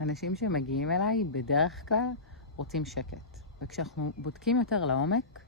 אנשים שמגיעים אליי בדרך כלל רוצים שקט. וכשאנחנו בודקים יותר לעומק,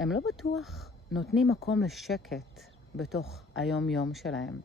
הם לא בטוח נותנים מקום לשקט בתוך היום-יום שלהם.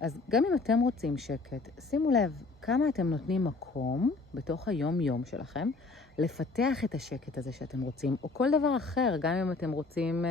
אז גם אם אתם רוצים שקט, שימו לב כמה אתם נותנים מקום בתוך היום-יום שלכם לפתח את השקט הזה שאתם רוצים, או כל דבר אחר, גם אם אתם רוצים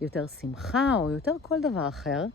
יותר שמחה או יותר כל דבר אחר,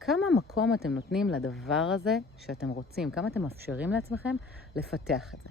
כמה מקום אתם נותנים לדבר הזה שאתם רוצים, כמה אתם מאפשרים לעצמכם לפתח את זה.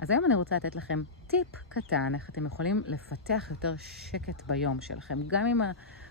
אז היום אני רוצה לתת לכם טיפ קטן, איך אתם יכולים לפתח יותר שקט ביום שלכם. גם אם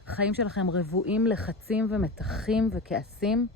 החיים שלכם רבועים לחצים ומתחים וכעסים,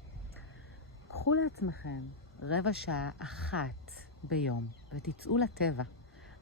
קחו לעצמכם רבע שעה אחת ביום ותצאו לטבע.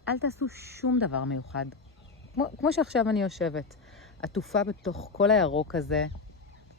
אל תעשו שום דבר מיוחד. כמו שעכשיו אני יושבת, עטופה בתוך כל הירוק הזה.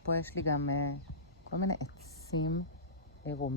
פה יש לי גם כל מיני עצים עירומים.